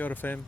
Kia ora fam.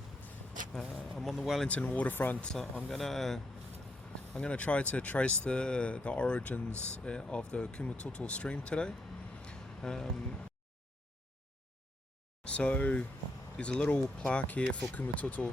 I'm on the Wellington waterfront. I'm gonna try to trace the origins of the Kumutoto stream today. So there's a little plaque here for Kumutoto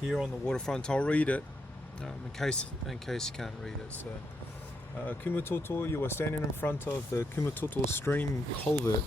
here on the waterfront. I'll read it in case you can't read it. So Kumutoto, you are standing in front of the Kumutoto stream culvert.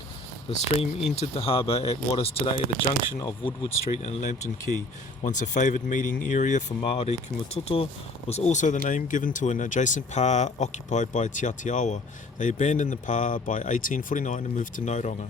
The stream entered the harbour at what is today the junction of Woodward Street and Lambton Quay. Once a favoured meeting area for Māori, Kumutoto was also the name given to an adjacent pa occupied by Te Atiawa. They abandoned the pa by 1849 and moved to Nauronga.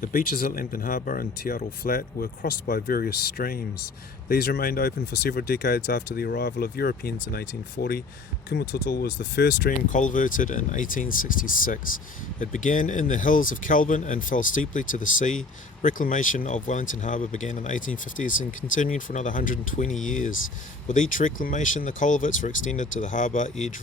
The beaches at Lambton Harbour and Te Aro Flat were crossed by various streams. These remained open for several decades after the arrival of Europeans in 1840. Kumutoto was the first stream culverted in 1866. It began in the hills of Kelburn and fell steeply to the sea. Reclamation of Wellington Harbour began in the 1850s and continued for another 120 years. With each reclamation, the culverts were extended to the harbour edge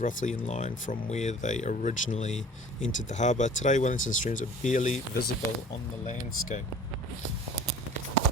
roughly in line from where they originally entered the harbour. Today, Wellington streams are barely visible on the landscape.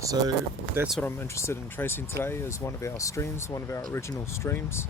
So that's what I'm interested in tracing today, is one of our streams, one of our original streams.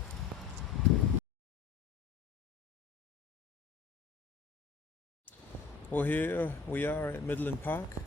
Well, here we are at Midland Park,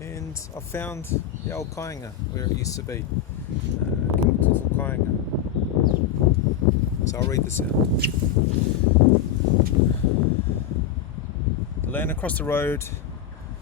and I found the old kainga where it used to be, Kumutoto kainga. So I'll read this out. The land across the road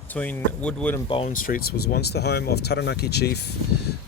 between Woodward and Bowen Streets was once the home of Taranaki chief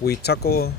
Tako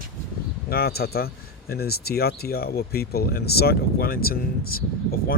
Ngātata and his Te Atiawa people, and the site of one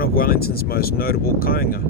of Wellington's most notable kainga.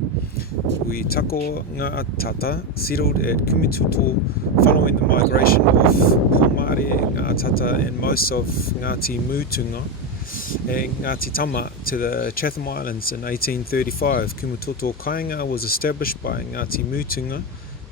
Tako Ngātata settled at Kumutoto following the migration of Pomare Ngātata and most of Ngāti Mutunga and Ngāti Tama to the Chatham Islands in 1835. Kumutoto kainga was established by Ngāti Mutunga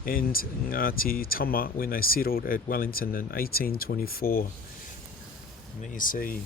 and Ngāti Tama when they settled at Wellington in 1824. Let me see.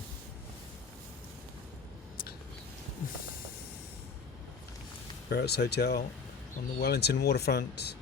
Barrett's Hotel on the Wellington waterfront.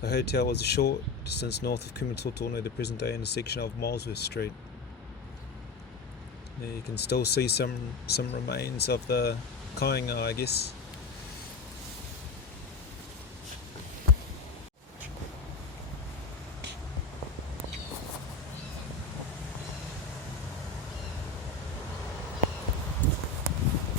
The hotel was a short distance north of Kumutoto near the present day intersection of Molesworth Street. There you can still see some remains of the kainga, I guess.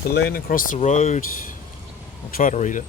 The land across the road, I'll try to read it.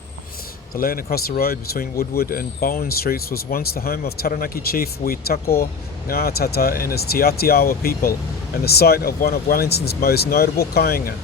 The land across the road between Woodward and Bowen Streets was once the home of Taranaki chief Tako Ngātata and his Te Atiawa people, and the site of one of Wellington's most notable kainga.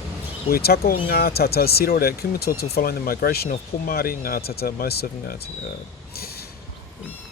Tako Ngātata settled at Kumutoto following the migration of Pomare Ngātata. Most of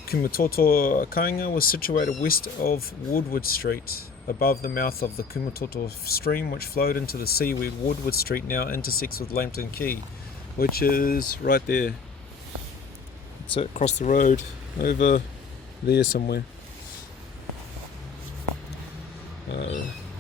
Kumutoto kainga was situated west of Woodward Street, above the mouth of the Kumutoto stream, which flowed into the sea where Woodward Street now intersects with Lambton Quay, which is right there. It's across the road, over there somewhere.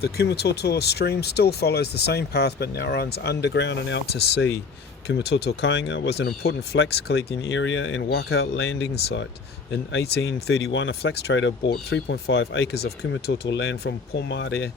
The Kumutoto stream still follows the same path but now runs underground and out to sea. Kumutoto kainga was an important flax collecting area and waka landing site. In 1831, a flax trader bought 3.5 acres of Kumutoto land from Pomare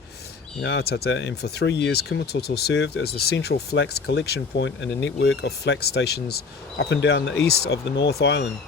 Ngātata, and for 3 years Kumutoto served as the central flax collection point in a network of flax stations up and down the east of the North Island.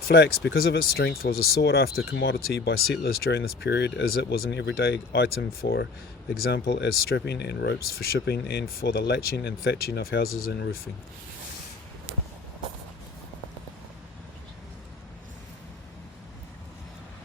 Flax, because of its strength, was a sought-after commodity by settlers during this period, as it was an everyday item, for example as strapping and ropes for shipping and for the latching and thatching of houses and roofing.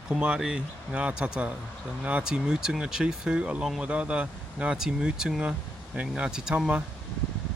Pomare Ngātata, the Ngāti Mutunga chief who, along with other Ngāti Mutunga and Ngāti Tama,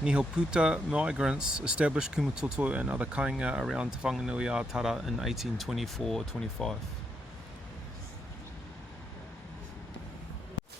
Nihoputa migrants, established Kumutoto and other kainga around Te Whanganui Atara in 1824-25.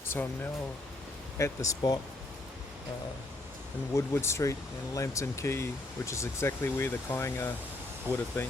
So I'm now at the spot in Woodward Street in Lambton Quay, which is exactly where the kainga would have been.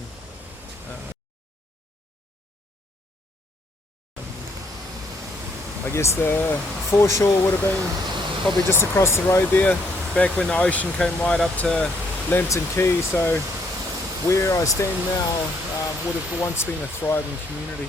I guess the foreshore would have been probably just across the road there, back when the ocean came right up to Lambton Quay. So Where I stand now would have once been a thriving community.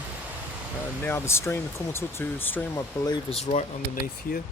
Now the stream, the Kumutoto stream, I believe is right underneath here,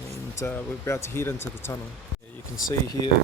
and we're about to head into the tunnel. You can see here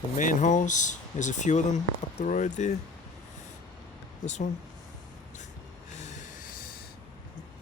the manholes, there's a few of them up the road there, this one,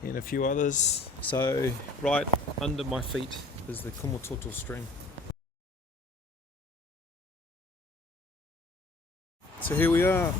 and a few others. So right under my feet is the Kumutoto stream. So here we are,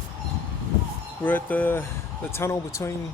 we're at the tunnel between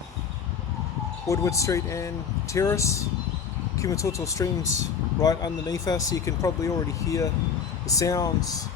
Woodward Street and Terrace. Kumutoto stream's right underneath us. You can probably already hear the sounds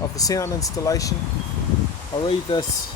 of the sound installation. I'll read this.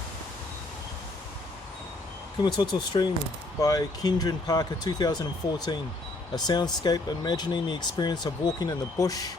Kumutoto stream by Kendron Parker, 2014. A soundscape imagining the experience of walking in the bush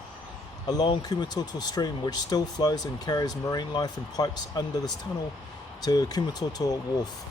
along Kumutoto stream, which still flows and carries marine life and pipes under this tunnel to Kumutoto Wharf.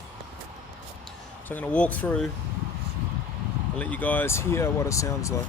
So I'm going to walk through and let you guys hear what it sounds like.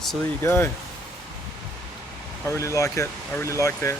So there you go. I really like it. I really like that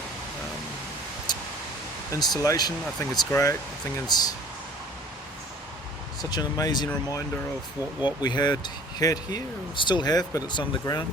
installation. I think it's great. I think it's such an amazing reminder of what we had here, still have, but it's underground.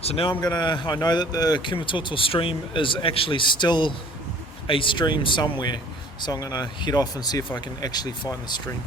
So now I know that the Kumutoto stream is actually still a stream somewhere. So I'm gonna head off and see if I can actually find the stream.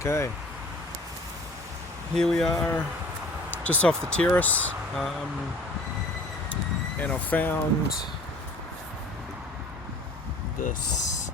Okay, here we are just off the terrace, and I found this.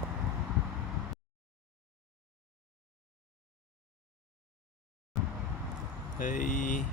A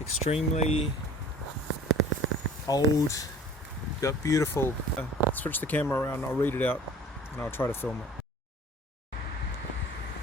extremely old but beautiful. Switch the camera around, I'll read it out and I'll try to film it.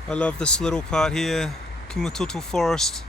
I love this little part here, Kumutoto forest.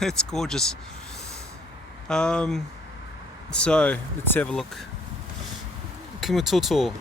It's gorgeous. So let's have a look. Kumutoto.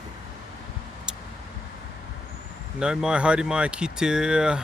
No mai haere mai ki te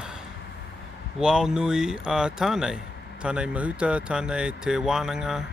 wao nui a tānei. Tānei mahuta, tānei te wānanga,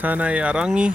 tānei arangi.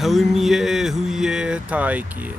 Haumi e hui e taiki e.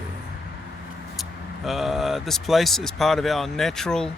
This place is part of our natural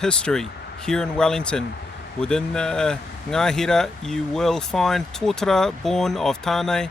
history here in Wellington. Within the Ngāhera you will find tōtara born of Tānei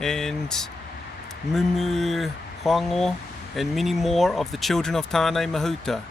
and Mumu Hoango and many more of the children of Tānei Mahuta.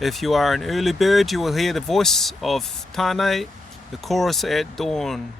If you are an early bird you will hear the voice of Tānei, the chorus at dawn.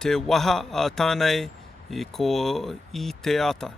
Te waha a Tānei e ko I te ata.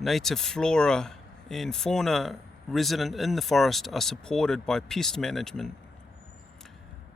Native flora and fauna resident in the forest are supported by pest management,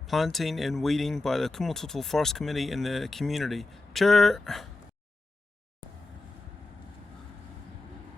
planting and weeding by the Kumutoto Forest Committee and the community. Chur!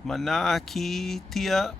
Mana ki tia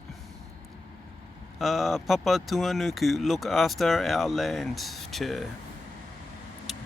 Papa Tuanuku, look after our land. Chur.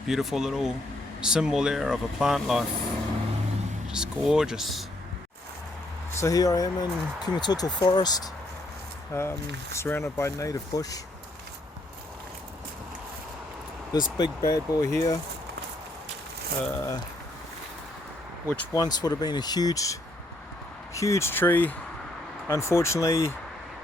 Beautiful little symbol there of a plant life. Just gorgeous. So here I am in Kumutoto Forest, surrounded by native bush. This big bad boy here, which once would have been a huge tree, unfortunately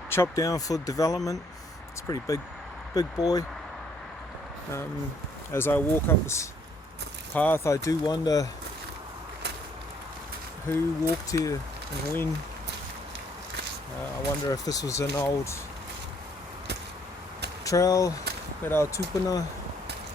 chopped down for development. It's a pretty big boy. As I walk up this path I do wonder who walked here and when. I wonder if this was an old trail that our tupuna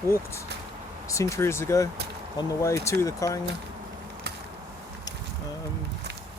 walked centuries ago on the way to the kāinga.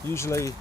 Usually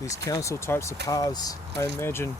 these council types of paths, I imagine,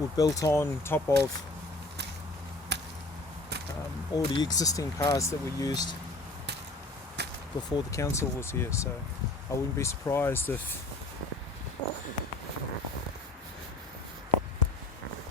were built on top of all the existing paths that were used before the council was here, so I wouldn't be surprised if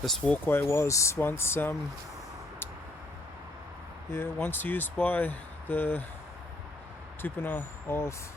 this walkway was once used by the tupuna of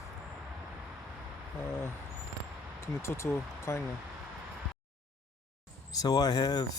Kumutoto kāinga. So I have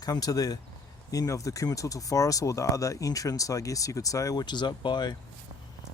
come to the end of the Kumutoto forest, or the other entrance, I guess you could say, which is up by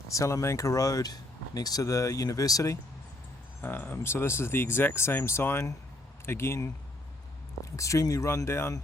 Salamanca Road next to the university. So this is the exact same sign, again extremely run down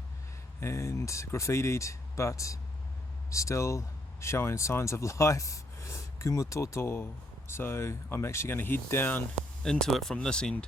and graffitied, but still showing signs of life. Kumutoto. So I'm actually going to head down into it from this end,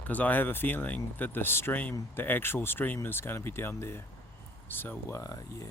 because I have a feeling that the actual stream is going to be down there. So yeah,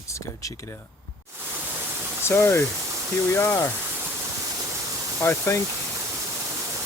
let's go check it out. So here we are. I think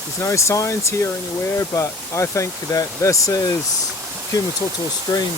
there's no signs here anywhere, but I think that this is Kumutoto stream.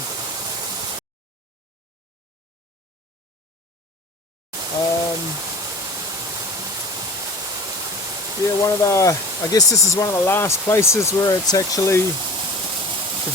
Yeah, I guess this is one of the last places where it's actually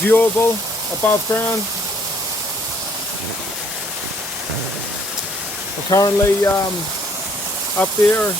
viewable above ground. We're currently up there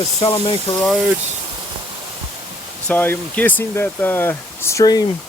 is Salamanca Road. So I'm guessing that the stream,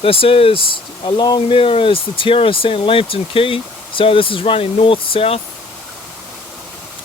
this is, along there is the terrace and Lambton Quay. So this is running north-south.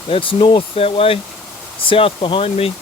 That's north that way. South behind me.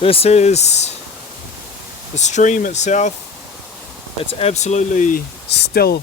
This is the stream itself. It's absolutely still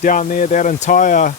down there. That entire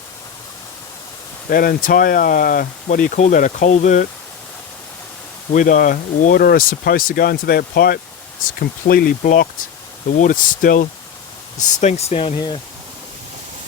what do you call that, a culvert where the water is supposed to go into that pipe, it's completely blocked. The water's still. It stinks down here.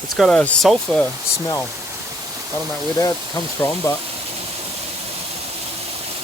It's got a sulfur smell. I don't know where that comes from, but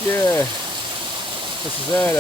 yeah, this is it.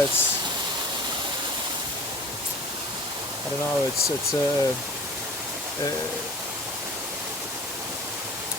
I don't know.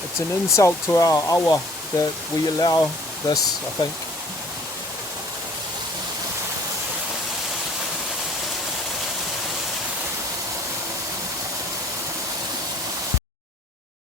It's an insult to our awa that we allow this, I think.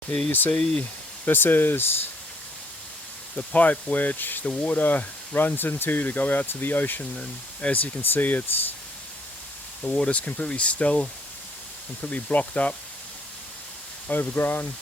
Here you see, this is the pipe which the water runs into to go out to the ocean, and as you can see, the water's completely still, completely blocked up, overgrown.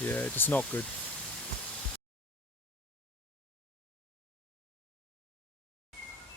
Yeah, it's not good.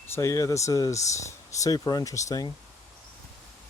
So yeah, this is super interesting.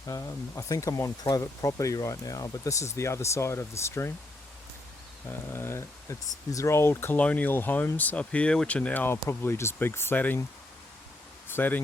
I think I'm on private property right now, but this is the other side of the stream. These are old colonial homes up here, which are now probably just big flatting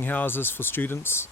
houses for students.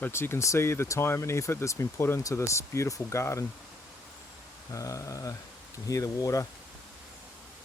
But you can see the time and effort that's been put into this beautiful garden. You can hear the water.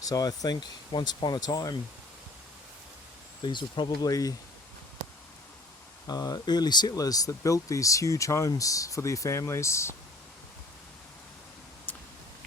So I think once upon a time, these were probably early settlers that built these huge homes for their families.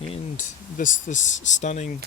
And these stunning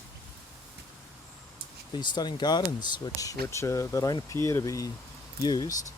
gardens, which they don't appear to be used,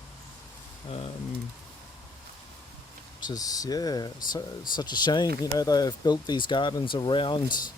which is such a shame. You know, they have built these gardens around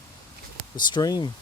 the stream,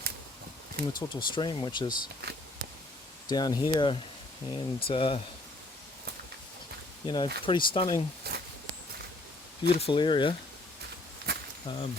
Kumutoto stream, which is down here, and you know, pretty stunning, beautiful area.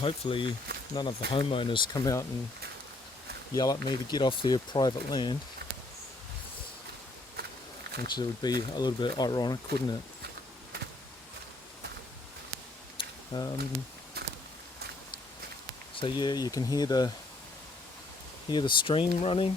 Hopefully none of the homeowners come out and yell at me to get off their private land, which would be a little bit ironic, wouldn't it? So yeah, you can hear the stream running.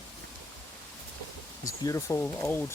These beautiful old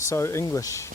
so English,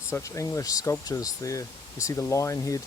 such English sculptures there. You see the lion head,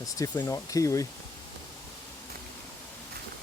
it's definitely not Kiwi.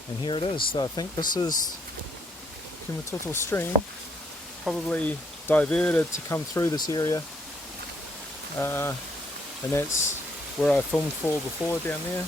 And here it is. So I think this is Kumutoto stream, probably diverted to come through this area, and that's where I filmed for before down there.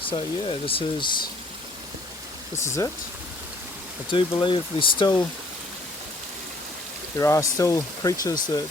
So yeah, this is it. I do believe there are still creatures or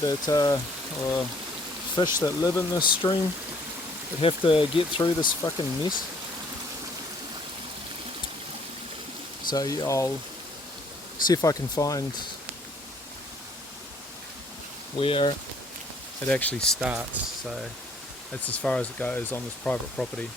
fish that live in this stream that have to get through this fucking mess. So yeah, I'll see if I can find where it actually starts. So that's as far as it goes on this private property.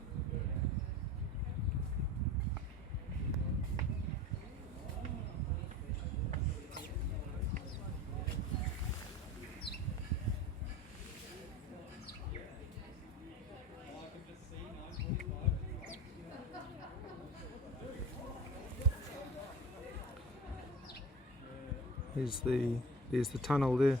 There's the tunnel there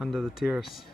under the terrace.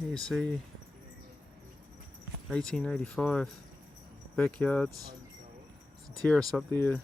Here you see 1885 backyards. The terrace up there,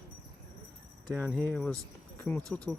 down here was Kumutoto.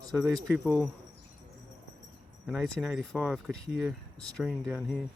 So these people in 1885 could hear the stream down here.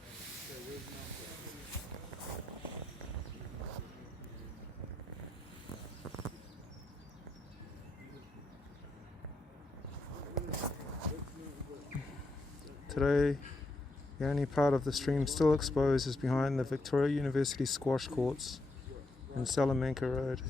Today, the only part of the stream still exposed is behind the Victoria University squash courts in Salamanca Road.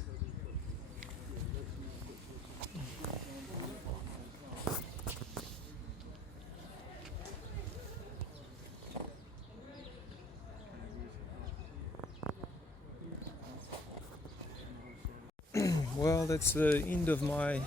Well, that's the end of my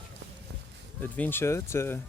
adventure to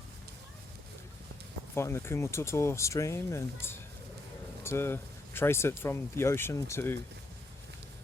find the Kumutoto stream and to trace it from the ocean to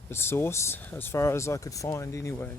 its source, as far as I could find anyway.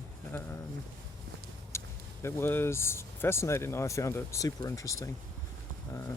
It was fascinating. I found it super interesting. I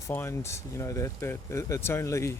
find, that it's only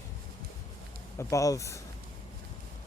above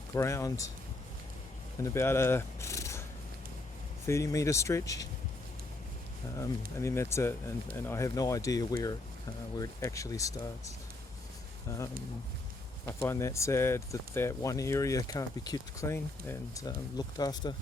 ground in about a 30-meter stretch. And then that's it, and I have no idea where it actually starts. I find that sad that one area can't be kept clean and looked after.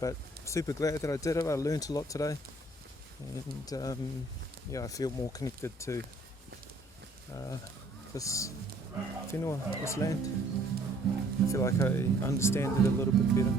But super glad that I did it. I learnt a lot today, and I feel more connected to this whenua, this land. I feel like I understand it a little bit better.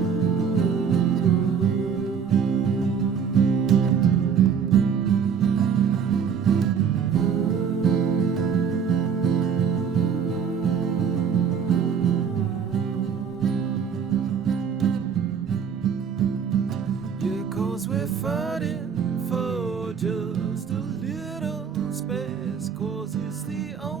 Cause we're fighting for just a little space. Cause it's the only